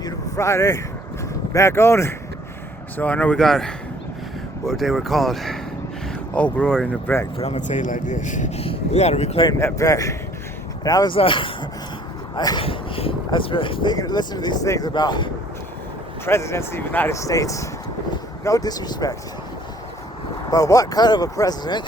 Beautiful Friday, back on it. So I know we got what they were called Old Glory in the back, but I'm gonna tell you like this: we gotta reclaim that back. And I was thinking, listening to these things about presidents of the United States. No disrespect, but what kind of a president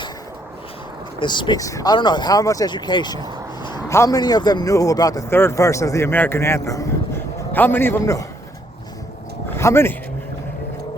speaks? I don't know how much education. How many of them knew about the third verse of the American anthem? How many of them knew? How many?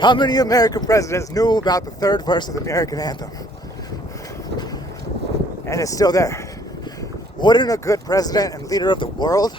How many American presidents knew about the third verse of the American anthem? And it's still there. Wouldn't a good president and leader of the world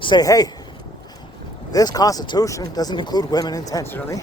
say, hey, this Constitution doesn't include women intentionally.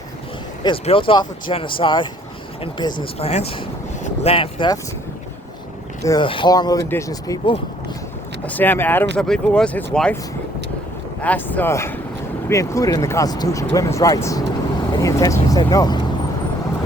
It's built off of genocide and business plans, land theft, the harm of indigenous people. Sam Adams, I believe it was, his wife, asked to be included in the Constitution, women's rights, and he intentionally said no.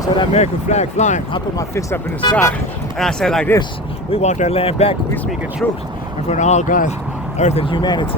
So that American flag flying, I put my fist up in the sky, and I said like this: we want that land back, we speaking truth in front of all God's earth and humanity.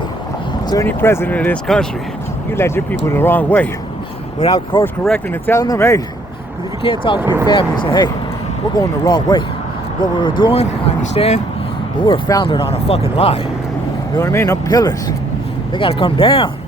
So any president of this country, you led your people the wrong way without course correcting and telling them, hey, if you can't talk to your family and say, hey, we're going the wrong way. What we were doing, I understand, but we were founded on a fucking lie. You know what I mean? Them pillars, they gotta come down.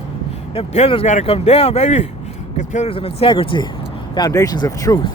Them pillars gotta come down, baby. Because pillars of integrity, foundations of truth,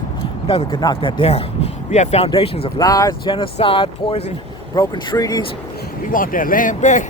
nothing can knock that down. We have foundations of lies, genocide, poison, broken treaties. We want that land back.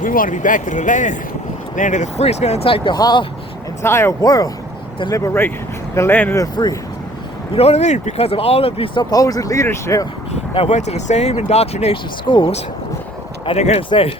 We want to be back to the land of the free. It's gonna take the whole entire world to liberate the land of the free. You know what I mean? Because of all of these supposed leadership that went to the same indoctrination schools, and they're gonna say,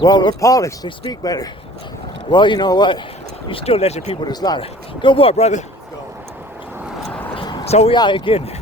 well, we're polished, they speak better. Well, you know what? You still let your people to slaughter. Good work, brother. So we out here getting it.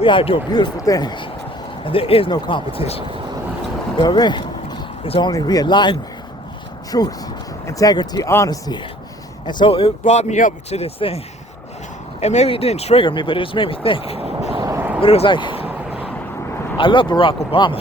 We out here doing beautiful things. And there is no competition. You know what I mean? There's only realignment, truth, integrity, honesty. And so it brought me up to this thing. And maybe it didn't trigger me, but it just made me think. But it was like, I love Barack Obama.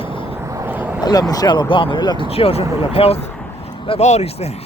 I love Michelle Obama. I love the children. I love health. I love all these things.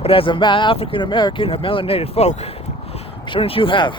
But as a African American, a melanated folk, shouldn't you have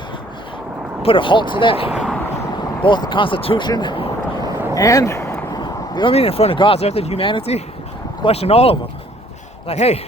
put a halt to that? Both the Constitution and, you know what I mean, in front of God's earth and humanity, question all of them. Like, hey,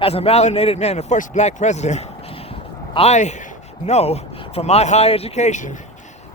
as a melanated man, the first black president, I know from my high education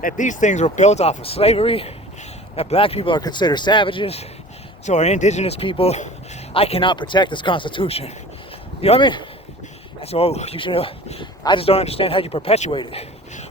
that these things were built off of slavery, that black people are considered savages, so are indigenous people. I cannot protect this Constitution. You know what I mean? And so you should. I just don't understand how you perpetuate it.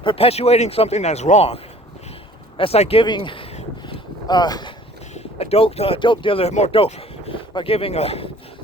Perpetuating something that's wrong. That's like giving a dope dealer more dope, or giving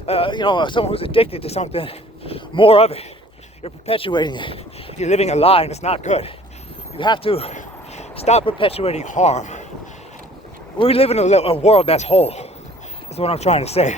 someone who's addicted to something more of it. You're perpetuating it. You're living a lie, and it's not good. You have to stop perpetuating harm. We live in a world that's whole. That's what I'm trying to say.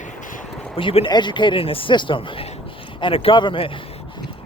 But you've been educated in a system and a government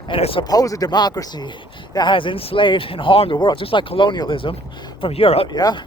and a supposed democracy that has enslaved and harmed the world, just like colonialism from Europe, yeah?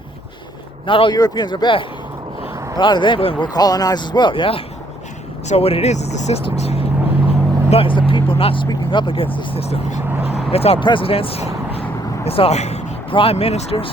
Not all Europeans are bad. A lot of them were colonized as well, yeah? So what it is the systems. But it's the people not speaking up against the systems. It's our presidents, it's our prime ministers,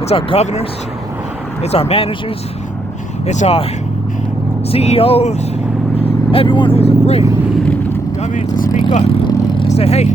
it's our governors, it's our managers, it's our CEOs, everyone who's afraid, you know what I mean, to speak up and say, hey,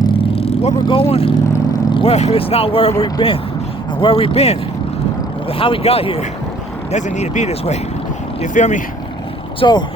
where we're going, where it's not where we've been, and where we've been, how we got here, doesn't need to be this way. You feel me? So,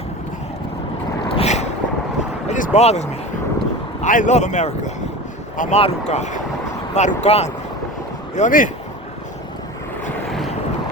it just bothers me. I love America. I'm Marucan. You know what I mean?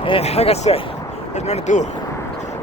And like I said, there's nothing to do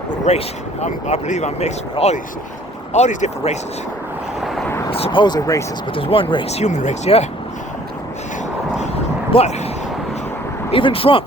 with race. I believe I'm mixed with all these different races. Supposed races, but there's one race, human race, yeah? But even Trump,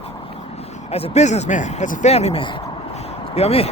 as a businessman, as a family man, you know what I mean?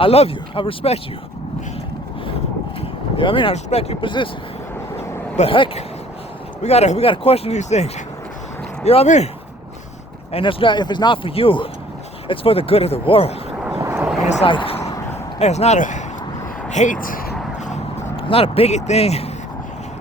I love you, I respect you. You know what I mean? I respect your position. But heck, we gotta question these things. You know what I mean? And if it's not for you, it's for the good of the world. And it's like, And it's not a hate, not a bigot thing.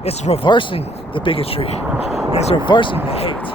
It's reversing the bigotry. And it's reversing the hate.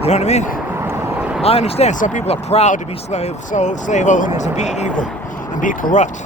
You know what I mean? I understand some people are proud to be slave owners and be evil and be corrupt.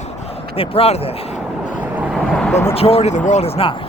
They're proud of that. But majority of the world is not.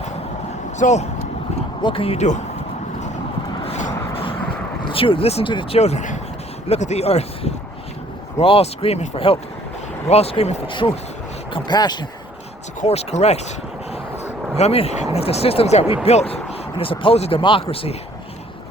So, what can you do? Listen to the children. Look at the earth. We're all screaming for help. We're all screaming for truth, compassion, to course correct. You know what I mean? And if the systems that we built in this supposed democracy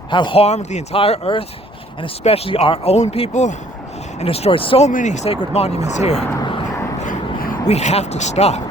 have harmed the entire earth, and especially our own people, and destroyed so many sacred monuments here, we have to stop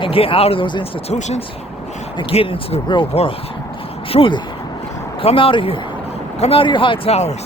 and get out of those institutions and get into the real world. Truly, come out of here. Come out of your high towers.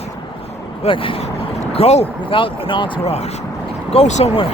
Like, go without an entourage. Go somewhere.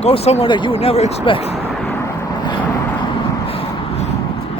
Go somewhere that you would never expect.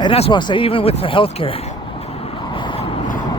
And that's why I say, even with the healthcare,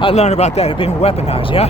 I learned about that being weaponized, yeah?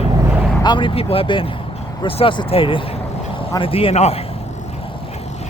How many people have been resuscitated on a DNR?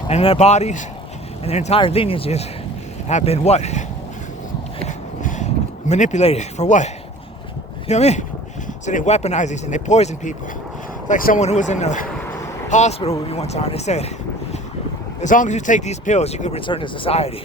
And their bodies and their entire lineages have been what? Manipulated for what? You know what I mean? So they weaponize these and they poison people. It's like someone who was in the hospital with me one time. They said, as long as you take these pills, you can return to society.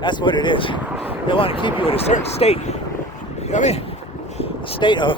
That's what it is. They want to keep you in a certain state. You know what I mean? A state of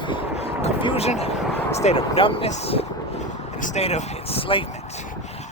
confusion, a state of numbness, and a state of enslavement.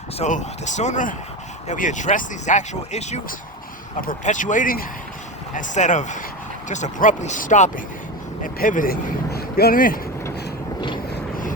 So the sooner that we address these actual issues of perpetuating instead of just abruptly stopping and pivoting, you know what I mean?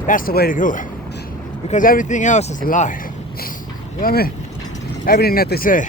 That's the way to do it. Because everything else is a lie. You know what I mean? Everything that they say.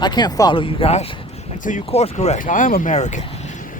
I can't follow you guys until you course correct. I am American.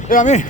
You know what I mean?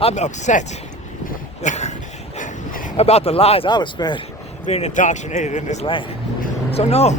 I'm upset about the lies I was fed being indoctrinated in this land. So no,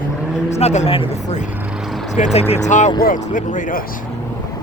it's not the land of the free. It's gonna take the entire world to liberate us.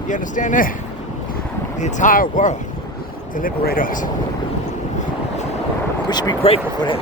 You understand that? The entire world to liberate us. We should be grateful for that.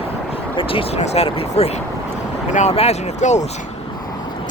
They're teaching us how to be free. And now imagine if those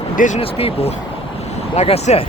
indigenous people, like I said,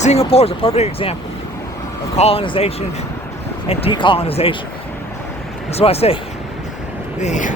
Singapore is a perfect example of colonization and decolonization. That's why I say it's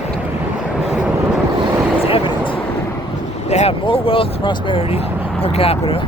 evident. They have more wealth, prosperity per capita,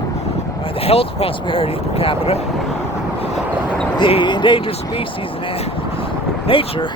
the health prosperity per capita, the endangered species and nature,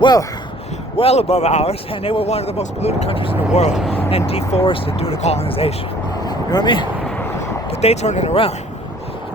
well above ours, and they were one of the most polluted countries in the world and deforested due to colonization. You know what I mean? But they turned it around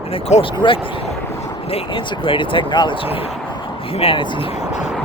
and they course corrected and they integrated technology, humanity,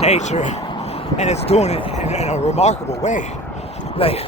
nature, and it's doing it in a remarkable way. Like,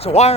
so why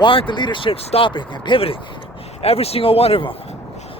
aren't the leadership stopping and pivoting? Every single one of them.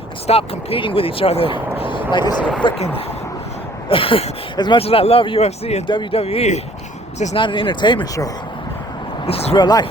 And stop competing with each other like this is a freaking... As much as I love UFC and WWE, it's just not an entertainment show. This is real life.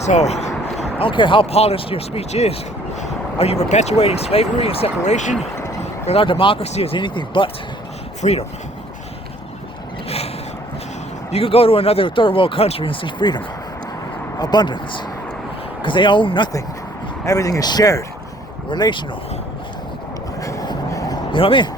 So, I don't care how polished your speech is. Are you perpetuating slavery and separation? Because our democracy is anything but freedom. You could go to another third world country and see freedom, abundance, because they own nothing. Everything is shared, relational. You know what I mean?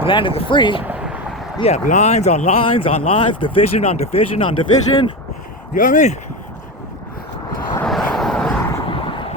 The land of the free, you have lines on lines on lines, division on division on division. You know what I mean?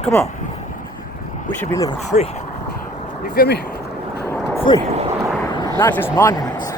Come on. We should be living free. You feel me? Free. Not just monuments.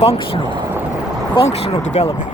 Functional development,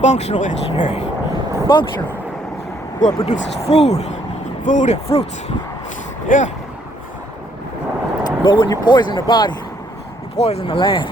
functional engineering, functional, where it produces food and fruits, yeah. But when you poison the body, you poison the land,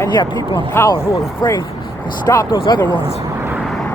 and you have people in power who are afraid to stop those other ones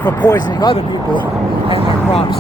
from poisoning other people and their crops.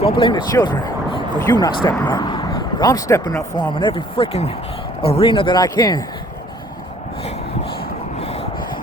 Don't blame the children for you not stepping up. I'm stepping up for them in every freaking arena that I can.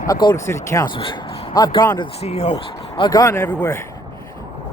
I go to city councils. I've gone to the CEOs. I've gone everywhere.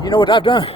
You know what I've done?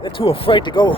They're too afraid to go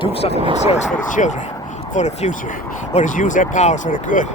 do something themselves for the children, for the future. or just use their powers for the good.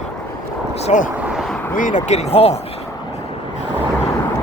So we end up getting harmed.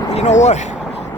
But you know what?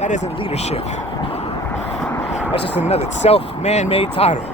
That isn't leadership. That's just another self-man-made title.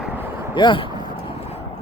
Yeah?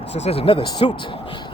It's just another suit,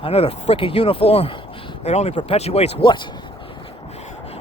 another freaking uniform that only perpetuates what?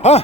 Huh?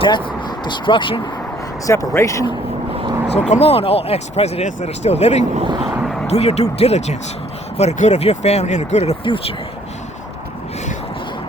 Death, destruction, separation. So come on, all ex-presidents that are still living, do your due diligence for the good of your family and the good of the future.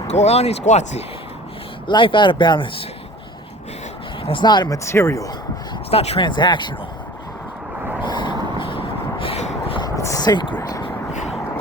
Go on, squatsy. Life out of balance. It's not material. It's not transactional. It's sacred.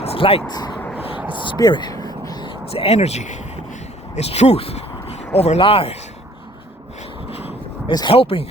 It's light. It's spirit. It's energy. It's truth over lies. It's helping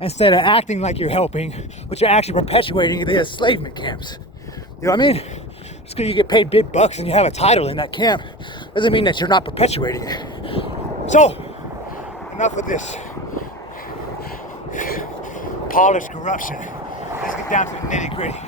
instead of acting like you're helping, but you're actually perpetuating the enslavement camps. You know what I mean? Just because you get paid big bucks and you have a title in that camp doesn't mean that you're not perpetuating it. So, enough of this polished corruption. Let's get down to the nitty-gritty.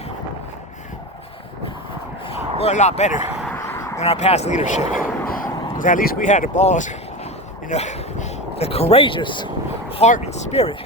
We're a lot better than our past leadership, because at least we had the balls and the courageous heart and spirit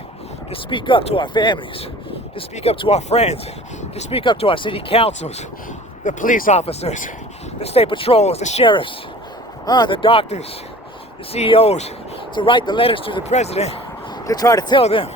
to speak up to our families, to speak up to our friends, to speak up to our city councils, the police officers, the state patrols, the sheriffs, the doctors, the CEOs, to write the letters to the president to try to tell them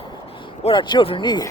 what our children need.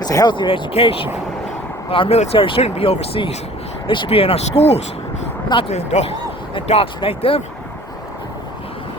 It's a healthier education. Our military shouldn't be overseas. They should be in our schools, not to indoctrinate them,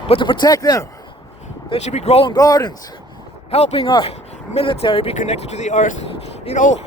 but to protect them. They should be growing gardens, helping our military be connected to the earth, you know,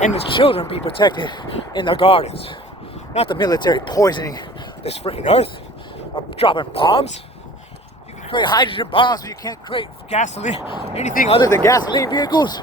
and the children be protected in their gardens. Not the military poisoning this freaking earth or dropping bombs. You can create hydrogen bombs, but you can't create gasoline, anything other than gasoline vehicles.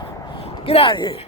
Get out of here.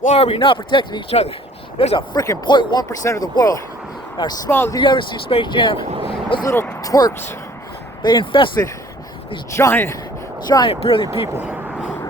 Why are we not protecting each other? There's a freaking 0.1% of the world that are small. Did you ever see Space Jam? Those little twerps, they infested these giant, brilliant people.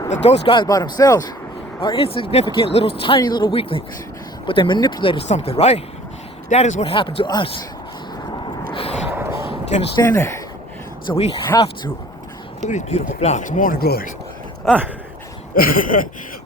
But those guys by themselves are insignificant, tiny little weaklings. But they manipulated something, right? That is what happened to us. Do you understand that? So we have to. Look at these beautiful flowers. Morning glories.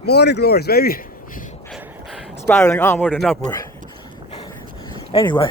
Morning glories, baby. Spiraling onward and upward. Anyway.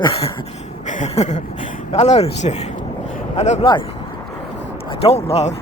I love this shit. I love life. I don't love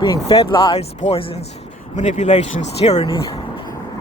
being fed lies, poisons, manipulations, tyranny,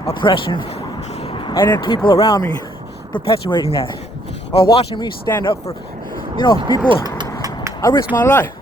oppression, and then people around me perpetuating that, or watching me stand up for, people. I risk my life.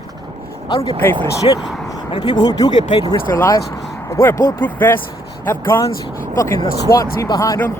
I don't get paid for this shit. And the people who do get paid to risk their lives wear bulletproof vests, have guns, fucking a SWAT team behind them,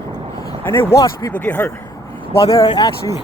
and they watch people get hurt while they're actually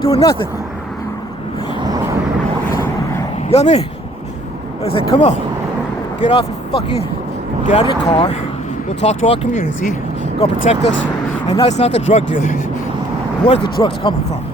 doing nothing. You know what I mean? I said, come on, get out of your car, go talk to our community, go protect us. And that's not the drug dealers. Where's the drugs coming from?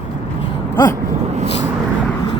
Huh?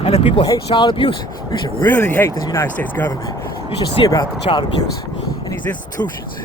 And if people hate child abuse, you should really hate the United States government. You should see about the child abuse in these institutions.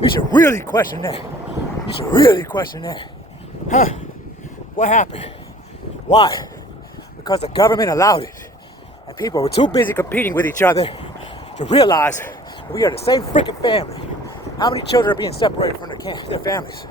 You should really question that. Huh? What happened? Why? Because the government allowed it. And people were too busy competing with each other to realize that we are the same freaking family. How many children are being separated from their families?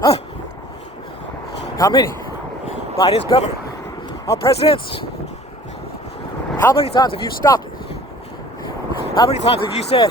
Huh? How many? By this government. Our presidents? How many times have you stopped it? How many times have you said,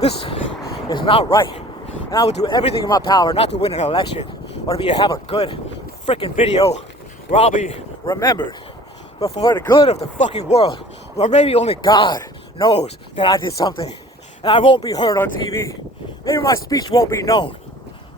this is not right, and I would do everything in my power not to win an election or to have a good freaking video where I'll be remembered, but for the good of the fucking world, where maybe only God knows that I did something and I won't be heard on TV. Maybe my speech won't be known.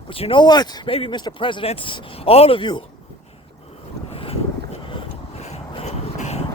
But you know what? Maybe Mr. Presidents, all of you,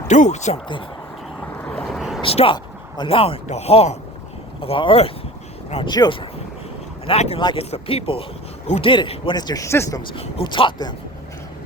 do something. Stop allowing the harm of our earth and our children and acting like it's the people who did it when it's their systems who taught them.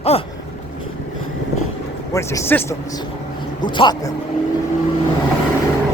Huh? When it's their systems who taught them.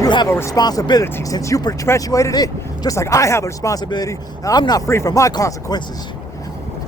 You have a responsibility, since you perpetuated it, Just like I have a responsibility, and I'm not free from my consequences.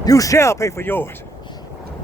You shall pay for yours.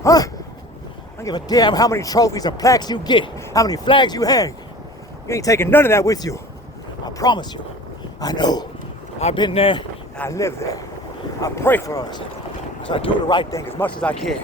Huh? I don't give a damn how many trophies and plaques you get, how many flags you hang. You ain't taking none of that with you. I promise you. I know. I've been there, and I live there. I pray for us. So I do the right thing as much as I can.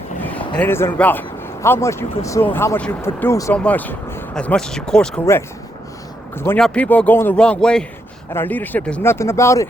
And it isn't about how much you consume, how much you produce so much as you course correct. Because when your people are going the wrong way and our leadership does nothing about it,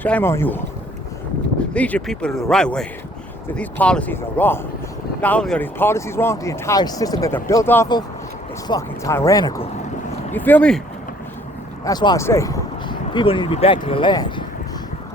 shame on you. Lead your people to the right way. So these policies are wrong. Not only are these policies wrong, the entire system that they're built off of is fucking tyrannical. You feel me? That's why I say people need to be back to the land.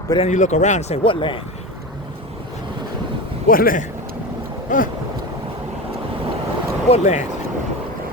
But then you look around and say, what land? What land? Huh? What land?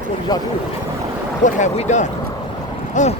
What did y'all do? What have we done? Huh?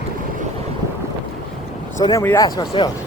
So then we ask ourselves,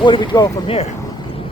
where do we go from here?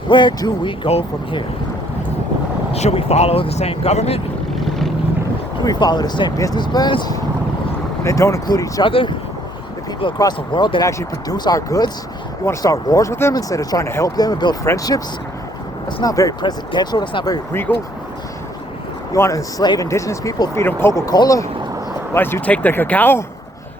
Where do we go from here? Should we follow the same government? Do we follow the same business plans that don't include each other? The people across the world that actually produce our goods? You want to start wars with them instead of trying to help them and build friendships? That's not very presidential. That's not very regal. You want to enslave indigenous people, feed them Coca-Cola? As you take their cacao?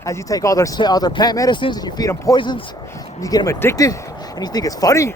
As you take all their plant medicines and you feed them poisons? And you get them addicted? And you think it's funny?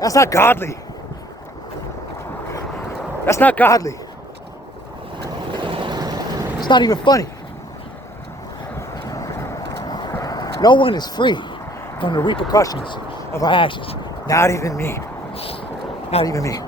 That's not godly. That's not godly. It's not even funny. No one is free from the repercussions of our actions. Not even me. Not even me.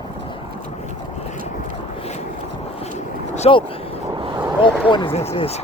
So, the whole point of this is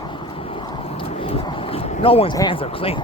no one's hands are clean,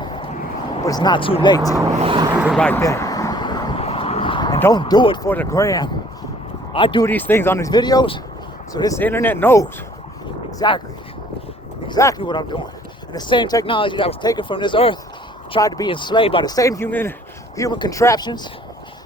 but it's not too late to do the right thing. And don't do it for the gram. I do these things on these videos so this internet knows exactly what I'm doing. And the same technology that was taken from this earth tried to be enslaved by the same human contraptions.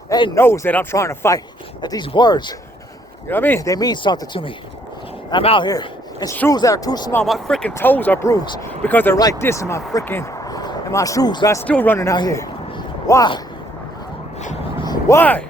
It knows that I'm trying to fight. That these words, you know what I mean? They mean something to me. I'm out here. And shoes that are too small, my freaking toes are bruised because they're like this in my shoes. I'm still running out here. Why? Why?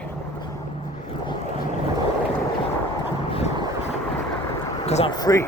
Because I'm free.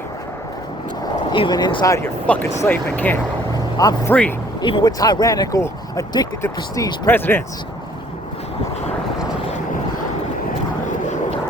Even inside of your fucking slave camp. I'm free. Even with tyrannical, addicted to prestige presidents.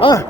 I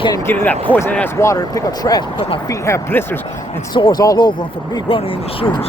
can't even get into that poison ass water and pick up trash because my feet have blisters and sores all over them from me running in these shoes.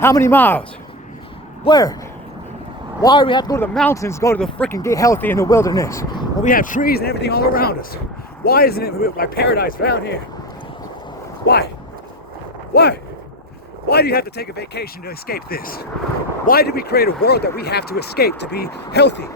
How many miles? Where? Why do we have to go to the mountains, go to the freaking get healthy in the wilderness when we have trees and everything all around us? Why isn't it like paradise down here? Why? Why? Why do you have to take a vacation to escape this? Why did we create a world that we have to escape to be healthy?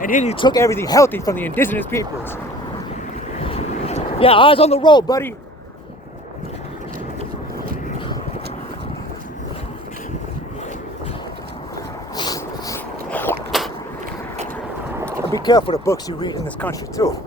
And then you took everything healthy from the indigenous peoples. Yeah, eyes on the road, buddy. And be careful the books you read in this country too.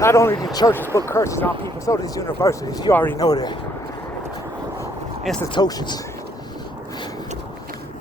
Not only do churches put curses on people, so do these universities. You already know that. Institutions.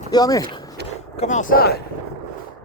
You know what I mean? Come outside.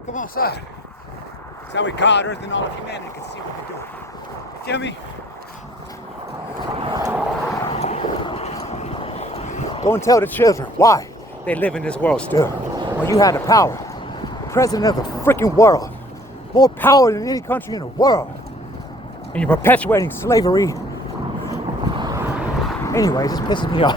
Come outside. It's how we God, earth, and all of humanity can see what we're doing. You feel me? Go and tell the children why they live in this world still. When you had the power. The president of the freaking world. More power than any country in the world. And you're perpetuating slavery. Anyway, it just pisses me off.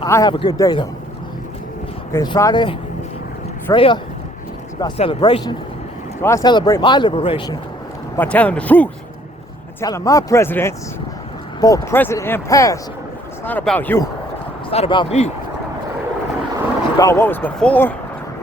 I have a good day though. Okay, it's Friday. Freya. It's about celebration. So I celebrate my liberation by telling the truth and telling my presidents, both present and past, it's not about you. It's not about me. It's about what was before,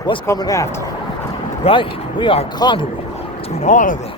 what's coming after. Right? We are a conduit between all of that.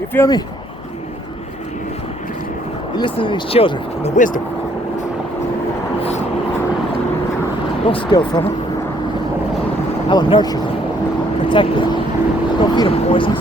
You feel me? You listen to these children, the wisdom. Don't steal from them. I will nurture them, protect them. Don't feed them poisons.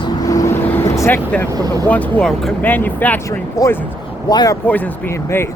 Protect them from the ones who are manufacturing poisons. Why are poisons being made?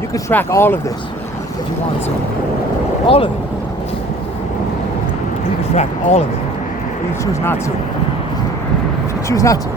You can track all of this. if you want to. All of it. You can track all of it. But you choose not to. You choose not to.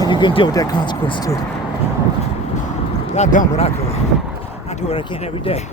And you're gonna deal with that consequence too. I've done what I could. I do what I can every day.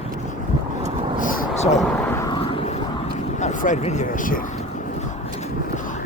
So, I'm not afraid of any of that shit.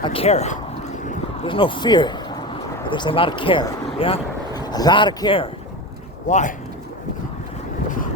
I care. There's no fear. But there's a lot of care. Yeah? A lot of care. Why?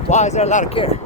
Why is there a lot of care?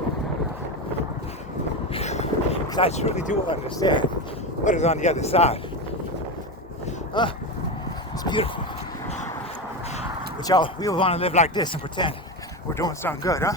Because I truly do understand what is on the other side. It's beautiful. But y'all, we want to live like this and pretend we're doing something good, huh?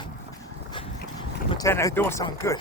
Pretend they're doing something good.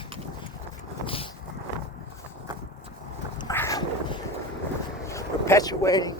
Perpetuating.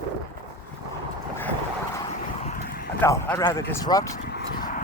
No, I'd rather disrupt,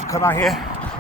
come out here,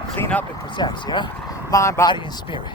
clean up and protect, yeah? Mind, body, and spirit.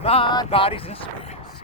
Mind, bodies, and spirits.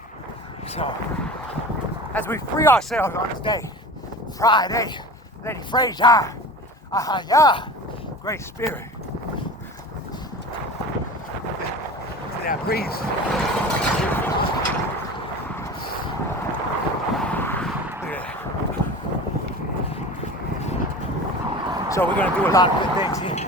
So, as we free ourselves on this day, Friday, Lady Frazier, yeah, great spirit. See that breeze. Look at that. So we're gonna do a lot of good things here.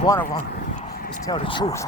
One of them is tell the truth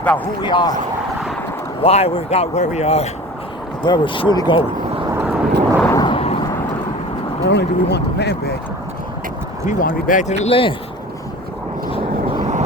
about who we are, why we got where we are, and where we're truly going. Not only do we want the land back, we want to be back to the land.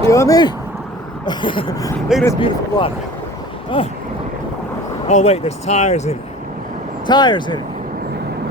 You know what I mean? Look at this beautiful water. Oh wait, there's tires in it. Tires in it.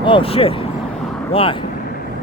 Oh shit. Why?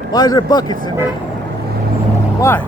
Why is there buckets in there? Why?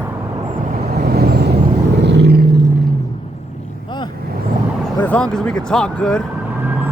But as long as we can talk good,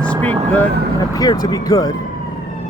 speak good, and appear to be good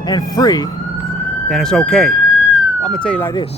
and free, then it's okay. I'm gonna tell you like this.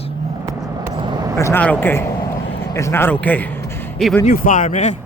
That's not okay. It's not okay. Even you, fireman,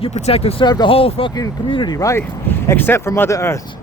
you protect and serve the whole fucking community, right? Except for Mother Earth.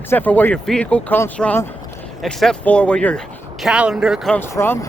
Except for where your vehicle comes from. Except for where your calendar comes from.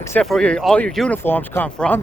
Except for where all your uniforms come from.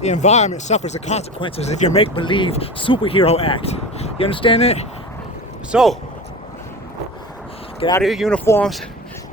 The environment suffers the consequences if your make-believe superhero act. You understand that? So, get out of your uniforms.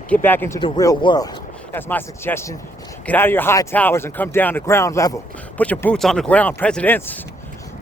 Get back into the real world. That's my suggestion. Get out of your high towers and come down to ground level. Put your boots on the ground, presidents.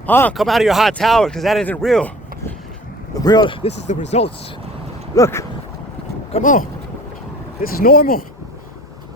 Come out of your high tower, because that isn't real. This is the results. Look, come on. This is normal.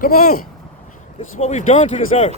Come on. This is what we've done to this earth.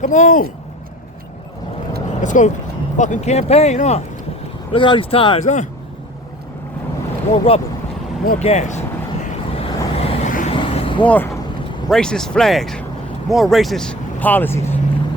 Come on. Let's go fucking campaign, huh? Look at all these tires, huh? More rubber, more gas. More racist flags, more racist policies,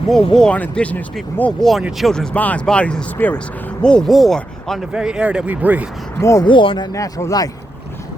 more war on indigenous people, more war on your children's minds, bodies, and spirits, more war on the very air that we breathe, more war on that natural light,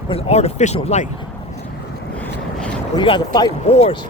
or artificial light. Well, you guys are fighting wars,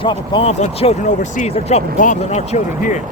dropping bombs on children overseas. They're dropping bombs on our children here,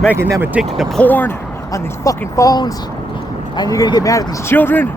making them addicted to porn on these fucking phones, and you're gonna get mad at these children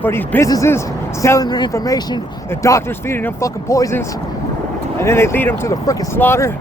for these businesses selling their information, the doctors feeding them fucking poisons, and then they lead them to the frickin' slaughter,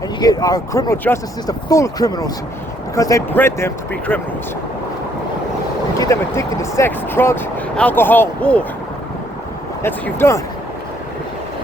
and you get our criminal justice system full of criminals because they bred them to be criminals. You get them addicted to sex, drugs, alcohol, and war. That's what you've done,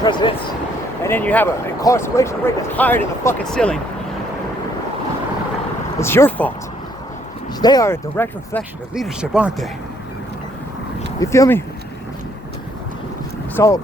presidents. And then you have an incarceration rate that's higher than the fucking ceiling. It's your fault. They are a direct reflection of leadership, aren't they? You feel me? So,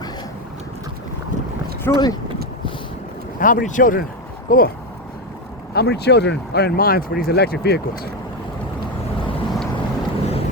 truly, how many children, how many children are in mines for these electric vehicles?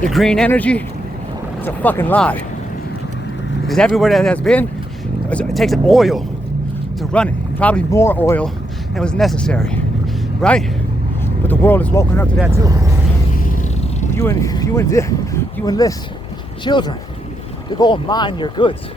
The green energy, it's a fucking lie. Because everywhere that has been, it takes oil to run it. Probably more oil than was necessary, right? But the world is woken up to that too. You enlist children to go and mine your goods,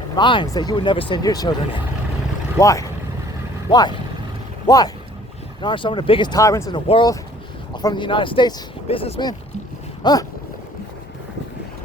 and mines that you would never send your children in. Why? Why? Why? Now, aren't some of the biggest tyrants in the world are from the United States businessmen? Huh?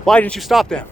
Why didn't you stop them?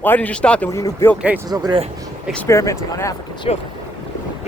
Why didn't you stop them when you knew Bill Gates was over there experimenting on African children?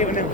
giving them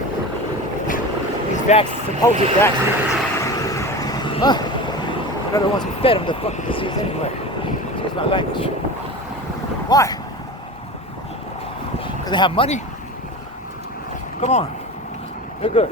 these supposed vaccines. Huh? They're the ones who fed them the fucking disease anyway. Excuse my language. Why? Because they have money? Come on. They're good.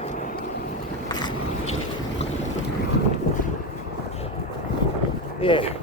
Yeah.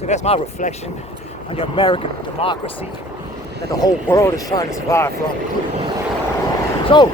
So that's my reflection on the American democracy that the whole world is trying to survive from. So,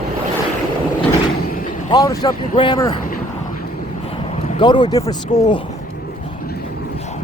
polish up your grammar, go to a different school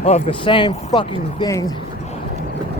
of the same fucking thing,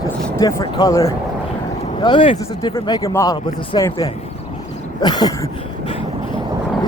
just a different color. You know what I mean? It's just a different make and model, but it's the same thing.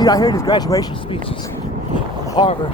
I hear these graduation speeches, Harvard,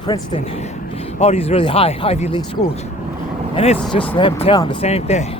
Princeton, all these really high Ivy League schools, and it's just them telling the same thing.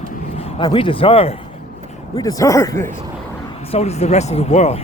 Like, we deserve this, and so does the rest of the world.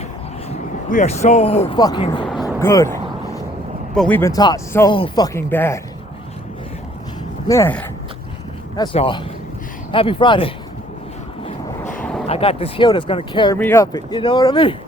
We are so fucking good, but we've been taught so fucking bad. Man, that's all. Happy Friday. I got this hill that's gonna carry me up it, you know what I mean?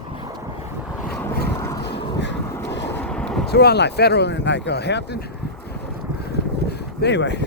So we're on like Federal and like Hampton. Anyway,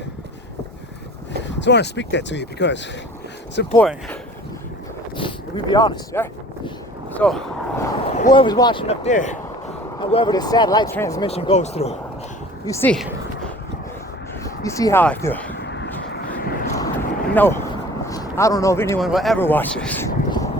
so I want to speak that to you because it's important. We be honest, yeah? So, whoever's watching up there, or wherever the satellite transmission goes through, you see how I feel. No, I don't know if anyone will ever watch this,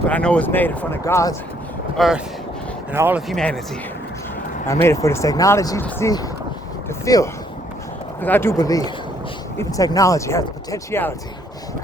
but I know it's made in front of God's earth and all of humanity. I made it for this technology to see, to feel, because I do believe even technology has the potentiality.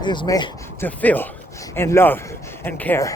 It's made to feel and love and care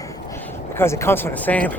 because it comes from the same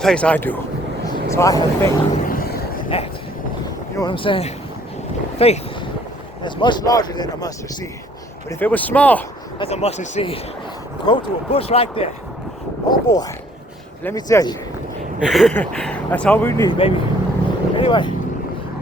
place I do. So I have faith. And, you know what I'm saying? Faith that's much larger than a mustard seed. But if it was small as a mustard seed, grow to a bush like that, oh boy, let me tell you, that's all we need, baby. Anyway,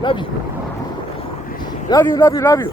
love you. Love you, love you, love you.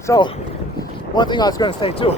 So, one thing I was going to say too,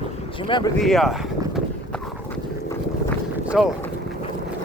do you remember the,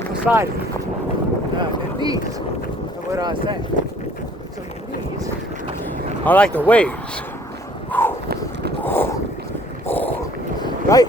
Poseidon, the knees, is what I was saying. So your knees are like the waves, right?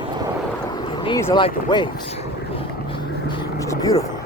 Your knees are like the waves, which is beautiful.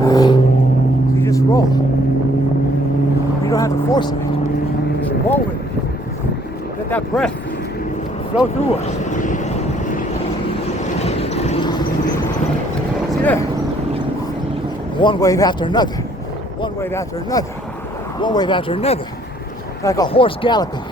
So you just roll. You don't have to force it. Just roll with it. Let that breath flow through us. See that? One wave after another. One wave after another. One wave after another. Like a horse galloping.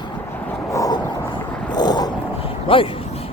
Right?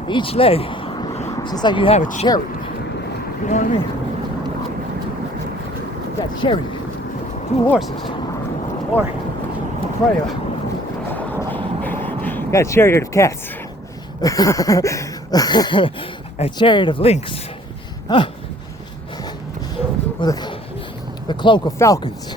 Each leg. It's just like you have a chariot. You know what I mean? That chariot. 2 horses. Or a prayer. Got a chariot of cats. A chariot of lynx. Huh? With the cloak of falcons.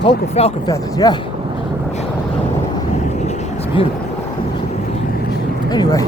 Cloak of falcon feathers, yeah. It's beautiful. Anyway,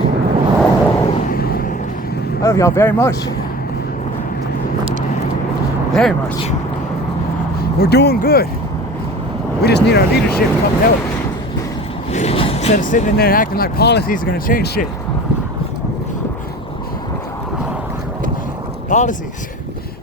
I love y'all very much. Very much. We're doing good. We just need our leadership to come help. Instead of sitting in there acting like policies are going to change shit. Policies.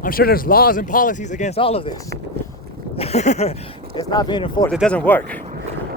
I'm sure there's laws and policies against all of this. It's not being enforced. It doesn't work.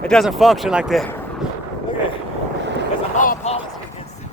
It doesn't function like that. Look at it. There's a law and policy against it.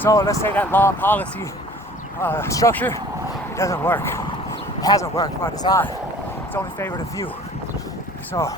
So let's say that law and policy structure, it doesn't work. It hasn't worked by design. It's only favored a few. So,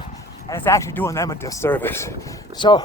and it's actually doing them a disservice. So,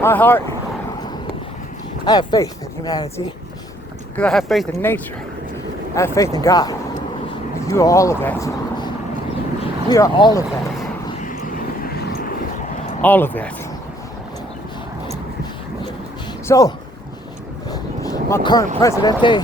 my heart, I have faith in humanity because I have faith in nature. I have faith in God. And you are all of that. We are all of that. All of that. So, my current presidente,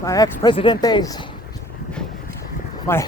my ex-presidentes, my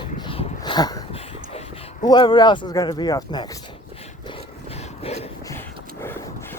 whoever else is going to be up next.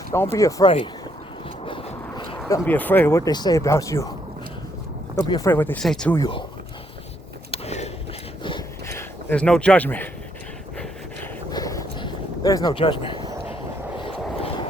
Don't be afraid. Don't be afraid of what they say about you. Don't be afraid of what they say to you. There's no judgment. There's no judgment.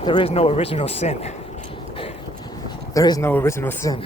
There is no original sin. There is no original sin.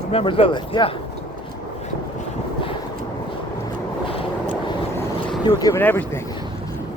Remember Lilith, yeah? You were given everything,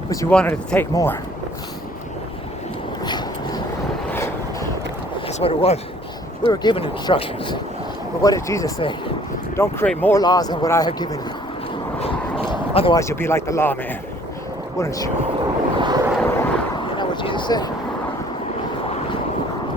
but you wanted to take more. That's what it was. We were given instructions. But what did Jesus say? Don't create more laws than what I have given you. Otherwise you'll be like the lawman, wouldn't you? Isn't that what Jesus said?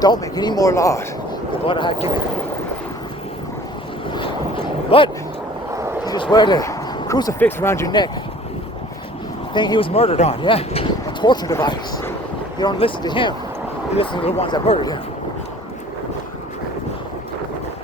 Don't make any more laws than what I have given you. But you just wear the crucifix around your neck. The thing he was murdered on, yeah? A torture device. You don't listen to him. You listen to the ones that murdered him.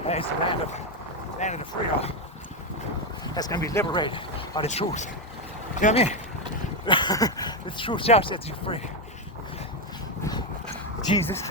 And it's the land of the free that's going to be liberated by the truth. You know what I mean? The truth shall set you free. Jesus,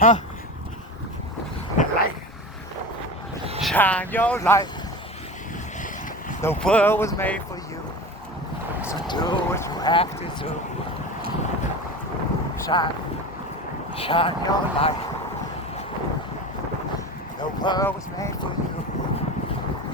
huh? That light. Shine your light. The world was made for you. So do what you have to do. Shine your light. The world was made for you.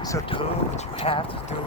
So do what you have to do.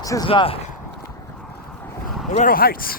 This is Loretto Heights.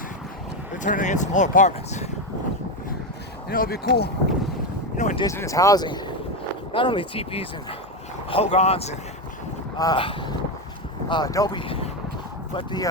They're turning into more apartments. You know, it'd be cool. You know, indigenous housing. Not only teepees and hogans and adobe, but the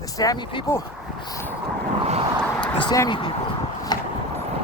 the Sami people. The Sami people.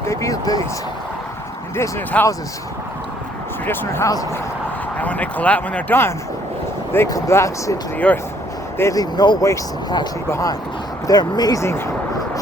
They build these indigenous houses, traditional housing, and when they're done, they collapse into the earth. They leave no waste actually behind. They're amazing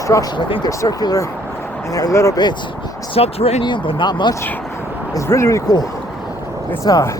structures. I think they're circular and they're a little bit subterranean, but not much. It's really, really cool. It's a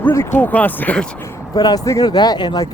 really cool concept. But I was thinking of that and like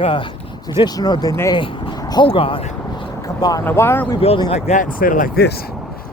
traditional Dene Hogan combined. Like, why aren't we building like that instead of like this?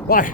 Why?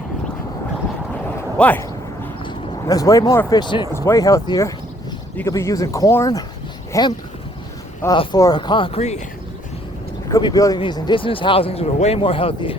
It's way more efficient. It's way healthier. You could be using corn, hemp for concrete. You could be building these indigenous housings that are way more healthy,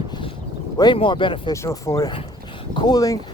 way more beneficial for cooling,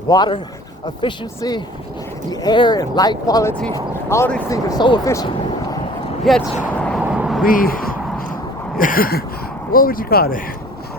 water efficiency, the air and light quality. All these things are so efficient. Yet we, what would you call it?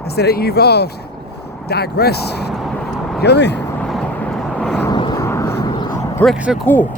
Instead of evolved, digress. You know what I mean? Bricks are cool.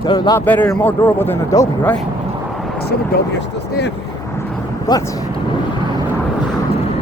They're a lot better and more durable than adobe, right? Some adobe are still standing. But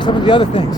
some of the other things,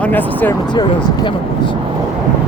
unnecessary materials and chemicals,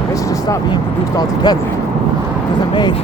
they should just stop being produced altogether. Because they're made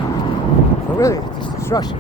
for really just destruction.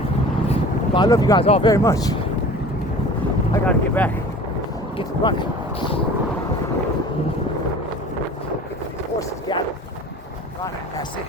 But I love you guys all very much. I gotta get back, get to running. Get the horses gathered. That's it.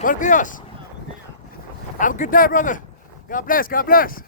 Buenos dias. Have a good day, brother. God bless, God bless.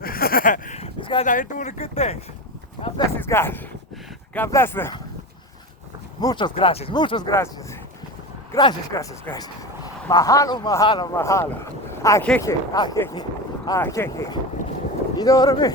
These guys out here doing a good thing. God bless these guys. God bless them. Muchas gracias, muchas gracias. Gracias, gracias, gracias. Mahalo, mahalo, mahalo. I kick it, I kick it, I kick it. You know what I mean?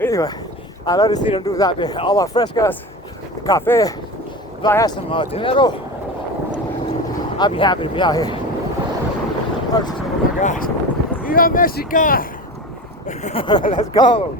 Anyway, I love to see them dudes out there. All my fresh guys, cafe. If I had some dinero, I'd be happy to be out here. Oh my gosh. Viva Mexico! Let's go.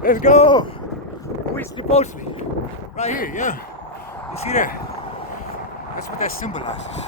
Let's go. Where's the postman? Right here, yeah. You see that? That's what that symbolizes.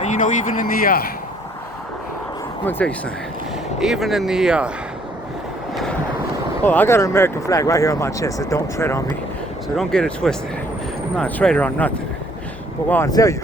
And you know, even in the, I'm gonna tell you something. Even in the, oh, I got an American flag right here on my chest, so don't tread on me. So don't get it twisted. I'm not a traitor on nothing. But what I want to tell you,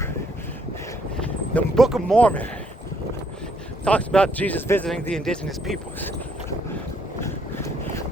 the Book of Mormon talks about Jesus visiting the indigenous peoples.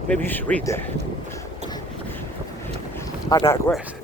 Maybe you should read that. I digress.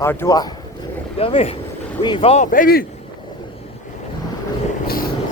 Or do I? You know what I mean? We evolve, baby.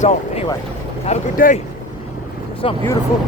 So anyway, have a good day. Do something beautiful.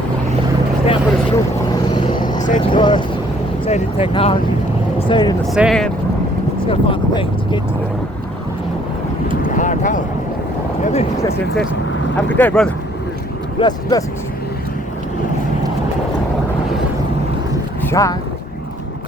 Stand for the truth. Save the earth. Save the technology. Save it in the sand. Just gotta find a way to get to the higher power. You know what I mean? That's the intention. Have a good day, brother. Blessings, blessings.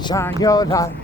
Shine your light.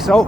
So,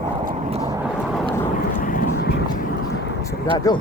that's what we gotta do.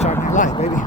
Shine your light, baby.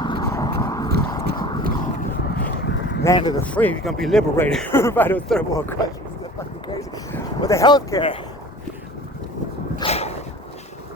Land of the free, we're gonna be liberated by the third world crisis. That's fucking crazy. With the healthcare,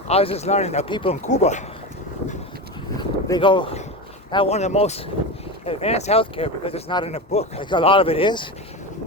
I was just learning that people in Cuba, they go have one of the most advanced healthcare because it's not in a book. Like a lot of it is,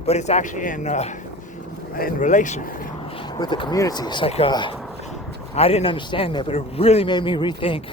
but it's actually in relation with the community. It's like I didn't understand that, but it really made me rethink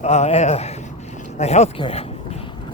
like healthcare.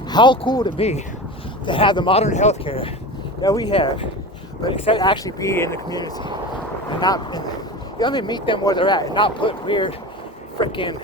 How cool to be to have the modern healthcare that we have, but except actually be in the community and not in the, you know what I mean, meet them where they're at and not put weird freaking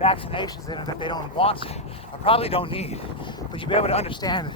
vaccinations in it that they don't want or probably don't need. But you'll be able to understand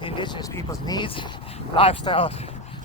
the indigenous people's needs, lifestyles,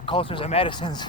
cultures, and medicines,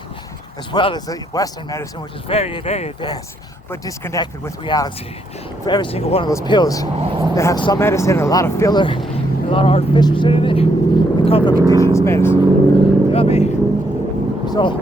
as well as the Western medicine, which is very, very advanced, but disconnected with reality. For every single one of those pills that have some medicine and a lot of filler and a lot of artificial shit in it, they come from indigenous medicine. You know what I mean? So,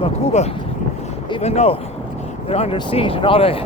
but Cuba, even though they're under siege and all that,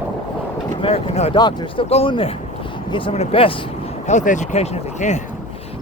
American doctors still go in there and get some of the best health education that they can.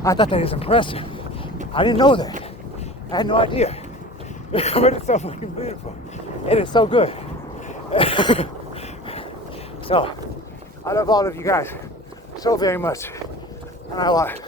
I thought that was impressive. I didn't know that. I had no idea. But it's so fucking beautiful. It is so good. So, I love all of you guys so very much. And I want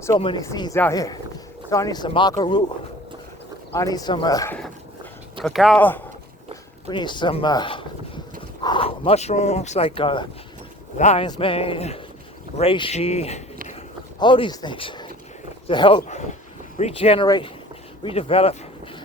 so many seeds out here. So I need some maca root. I need some cacao. We need some mushrooms like lion's mane, reishi, all these things to help regenerate, redevelop,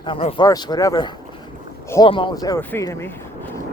and reverse whatever hormones they were feeding me.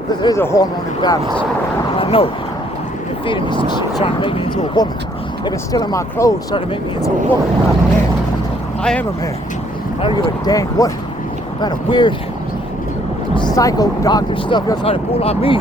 Because there's a hormone imbalance. I know they're feeding me some shit, trying to make me into a woman. They've been stealing my clothes, trying to make me into a woman. I'm a man. I am a man. I don't give a dang what kind of weird psycho doctor stuff you're trying to pull on me.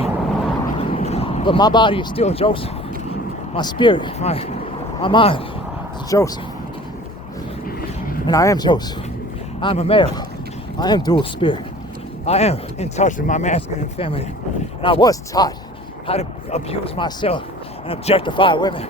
But my body is still Joseph. My spirit, my mind is Joseph. And I am Joseph. I'm a male. I am dual spirit. I am in touch with my masculine and feminine. And I was taught how to abuse myself and objectify women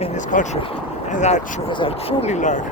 in this country. And as I truly learn,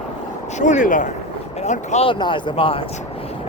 and uncolonize the minds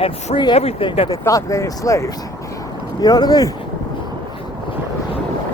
and free everything that they thought they enslaved. You know what I mean?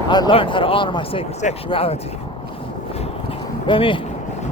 I learned how to honor my sacred sexuality. You know what I mean?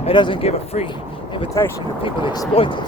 It doesn't give a free invitation to people to exploit it.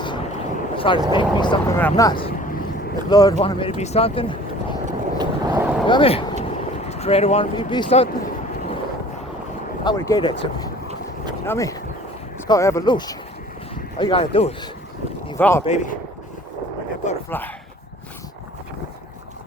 They try to make me something that I'm not. If the Lord wanted me to be something, you know what I mean? If the Creator wanted me to be something, I would have gave that to me. You know what I mean? It's called evolution. All you gotta do is evolve, baby. Like that butterfly.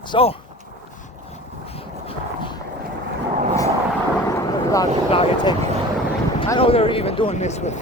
So, there's a lot of people out here taking. I know they're even doing this with.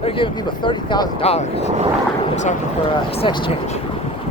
They're giving people $30,000 or something for sex change.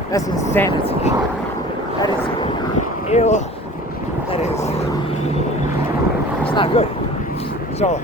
That's insanity. That is ill. That is. It's not good. So,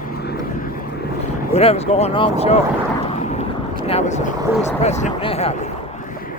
whatever's going on with y'all, that was who was president when that happened.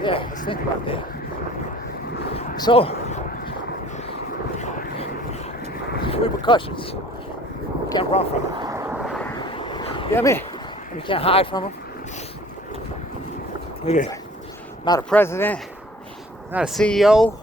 Yeah, let's think about that. So, repercussions. You can't run from them. You know what I mean? And you can't hide from them. Look at it. Not a president, not a CEO.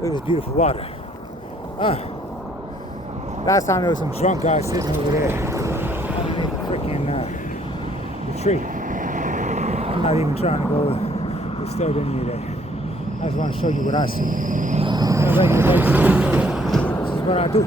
Look at this beautiful water. Last time there was some drunk guy sitting over there underneath the freaking the tree. I'm not even trying to go disturb any of that. I just want to show you what I see. On a regular basis, this is what I do.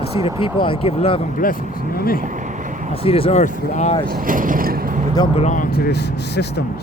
I see the people, I give love and blessings, you know what I mean? I see this earth with eyes that don't belong to this systems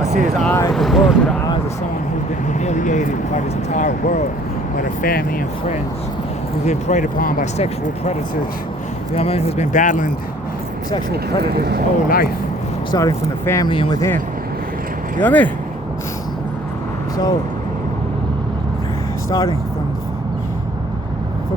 I see his eyes, the world through the eyes of someone who's been humiliated by this entire world, by their family and friends, who's been preyed upon by sexual predators, you know what I mean, who's been battling sexual predators his whole life, starting from the family and within. You know what I mean? So, starting from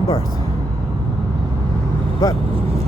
birth. But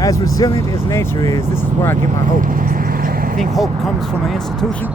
as resilient as nature is, this is where I get my hope. I think hope comes from an institution,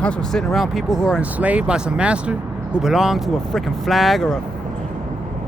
comes from sitting around people who are enslaved by some master, who belong to a freaking flag or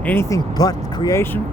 anything but creation.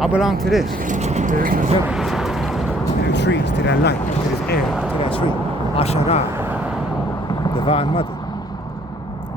I belong to this resilience, to the trees, to that light, to this air, to that tree. Ashara, Divine Mother.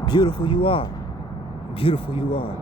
Beautiful you are. Beautiful you are.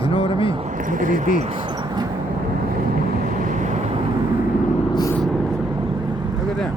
You know what I mean? Look at these bees. Look at them.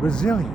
Resilient.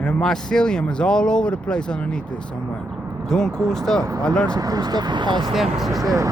And the mycelium is all over the place underneath this somewhere. Doing cool stuff. I learned some cool stuff from Paul Stamets. He said,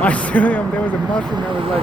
mycelium, there was a mushroom that was like,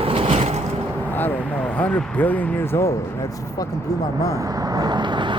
I don't know, 100 billion years old. That's fucking blew my mind.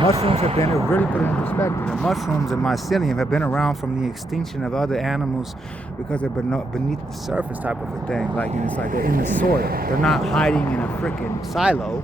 Mushrooms have been, it really put it in perspective. The mushrooms and mycelium have been around from the extinction of other animals because they're beneath the surface type of a thing. Like, and it's like they're in the soil. They're not hiding in a freaking silo.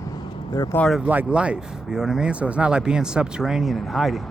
They're a part of like life. You know what I mean? So it's not like being subterranean and hiding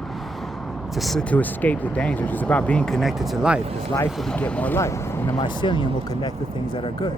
to escape the dangers. It's about being connected to life, because life will get more life. And the mycelium will connect the things that are good.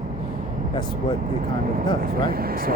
That's what it kind of does, right? So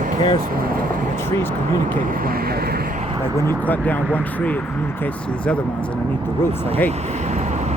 it cares for one another. The trees communicate with one another. Like when you cut down one tree, it communicates to these other ones underneath the roots. Like, hey,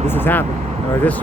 this is happening, or this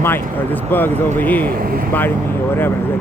mite, or this bug is over here, he's biting me, or whatever. They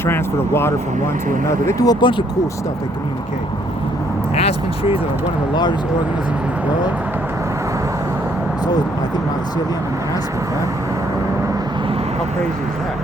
transfer the water from one to another. They do a bunch of cool stuff. They communicate. Aspen trees are one of the largest organisms in the world. So I think mycelium and aspen, right? How crazy is that?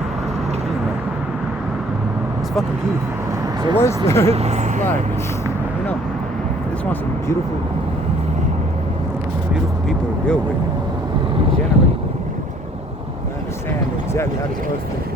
Anyway, it's fucking beautiful. So what is this like? You know, I just want some beautiful people to deal with, regenerate with. I understand exactly how this earth works.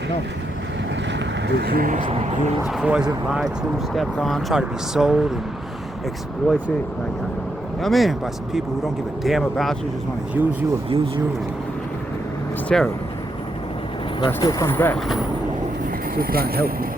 You know, disease and abused, poisoned, lied to, stepped on, try to be sold and exploited. Like, you know what I mean? By some people who don't give a damn about you, just want to use you, abuse you. It's terrible. But I still come back. Still trying to help you.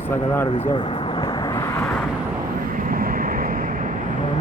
It's like a lot of this earth. You know what I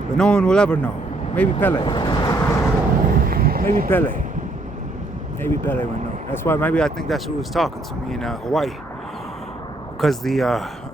mean? But no one will ever know. Maybe Pele. Maybe Pele would know. That's why maybe I think that's who was talking to me in Hawaii. Because the,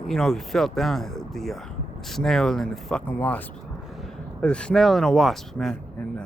we felt down the snail and the fucking wasp. There's a snail and a wasp, man. And,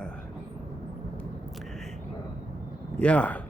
yeah.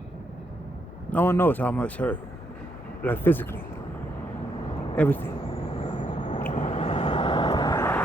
No one knows how much hurt. Like physically. Everything.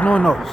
No one knows.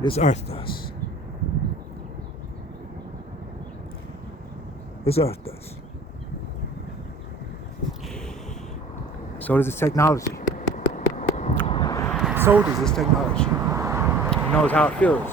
This earth does. This earth does. So does this technology. So does this technology. It knows how it feels.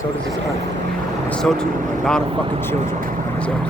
So does this earth. And so do a lot of fucking children on this earth.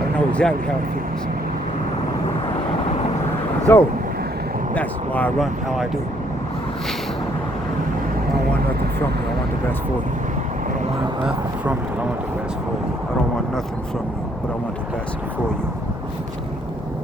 I know exactly how it feels. So, that's why I run how I do. I don't want nothing from you. I want the best for you. I don't want nothing from you. I want the best for you. I don't want nothing from you, but I want the best for you.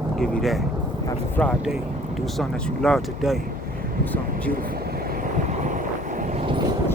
I'll give you that. Happy Friday. Do something that you love today. Do something beautiful.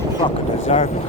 You fucking deserve it.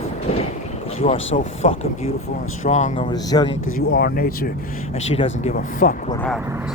Because you are so fucking beautiful and strong and resilient, because you are nature, and she doesn't give a fuck what happens.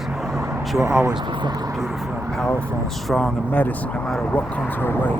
She will always be fucking beautiful and powerful and strong and medicine no matter what comes her way.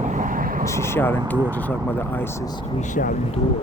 And she shall endure, just like Mother Isis. We shall endure.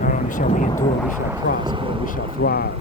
Not only shall we endure, we shall prosper, we shall thrive.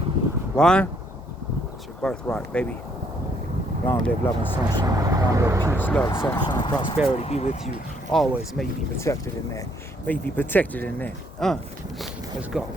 Why? It's your birthright, baby. Long live love and sunshine. Long live peace, love, sunshine, prosperity be with you always. May you be protected in that. May you be protected in that. Let's go.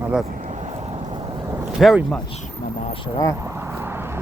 I love you very much, Mama Ashara.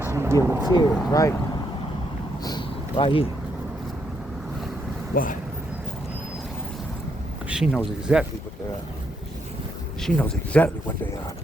You deal with tears, right? right here. But she knows exactly what they are. She knows exactly what they are.